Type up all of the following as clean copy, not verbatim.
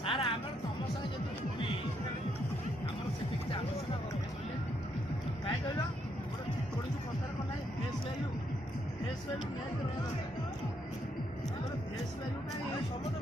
Sir ଆମର ତମ ସାଙ୍ଗେ ଯଦି ଯିବି ଆମର ସେତିକି ଆବଶ୍ୟକ କାହିଁ କହିଲ ଗୋଟେ ଯେଉଁ କଥାରେ କଲା ଫେସ୍ ଭ୍ୟାଲ୍ୟୁ ନିହାତି ରହିବା ଦରକାର ଫେସ୍ ଭ୍ୟାଲ୍ୟୁଟା ସମସ୍ତେ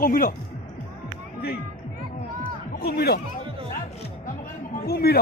କୁମ୍ଭୀର କୁମ୍ଭୀର କୁମ୍ଭୀର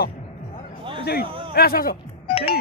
ସେଇ ଆସ ଆସ ସେଇ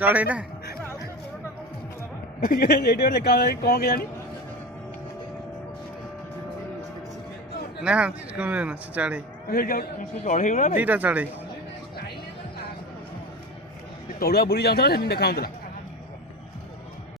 चढ़े ना ଏଇଠି ଦେଖା କ'ଣ କେଜାଣି ना चढ़े ଚଢ଼େଇ ଗୁଡ଼ା दीटा चढ़े ତଳୁଆ ବୁଡ଼ି ଯାଉଥିଲା ସେମିତି ଦେଖା ହେଉଥିଲା।